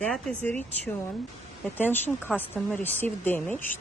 That is a return. Attention, customer received damaged.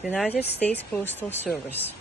United States Postal Service.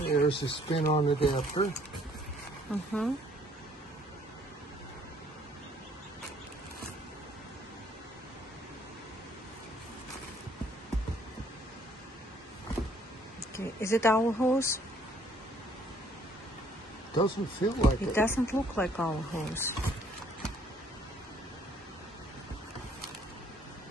There's a spin-on adapter. Mm-hmm. Okay, is it our hose? Doesn't feel like it. It doesn't look like our hose.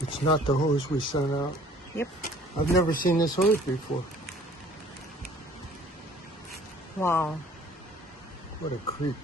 It's not the hose we sent out. Yep. I've never seen this hose before. Wow. What a creep.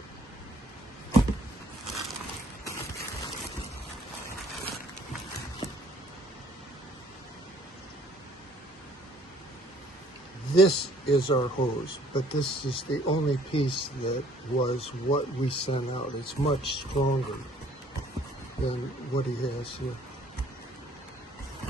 This is our hose, but this is the only piece that was what we sent out. It's much stronger than what he has here.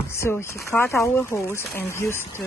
So he cut our hose and used,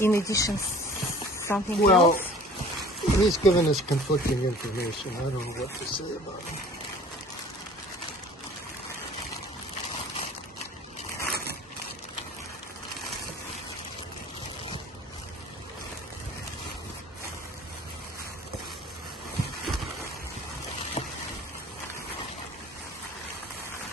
in addition, something Well, else? he's given us conflicting information. I don't know what to say about him.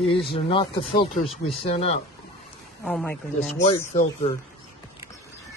These are not the filters we sent out. Oh my goodness. This white filter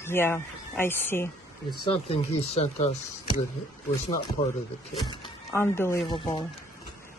Yeah, I see. is something he sent us that was not part of the kit. Unbelievable.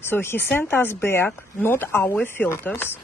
So he sent us back not our filters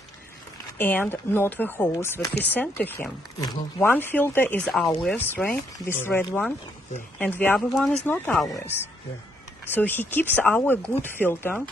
and not the hose that we sent to him. Mm-hmm. One filter is ours, right? This red one. Yeah. And the other one is not ours. Yeah. So he keeps our good filter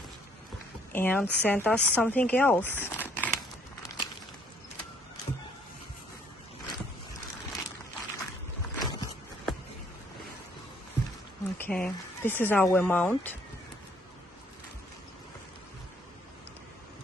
and sent us something else. Okay, this is our mount.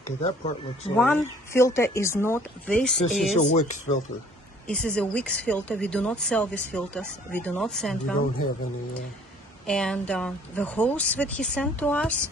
Okay, that part looks all One right. filter is not, this This is a Wix filter. This is a Wix filter. We do not sell these filters. We do not send We them. don't have any. And the hose that he sent to us,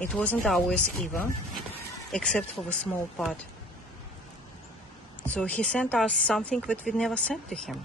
it wasn't ours either, except for the small part. So he sent us something that we never sent to him.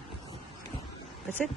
That's it.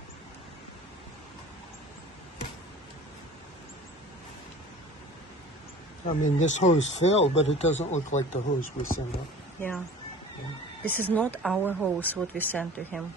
I mean, this hose failed, but it doesn't look like the hose we sent up. Yeah. This is not our hose what we sent to him.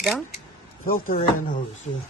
Done? Filter and hose, yeah.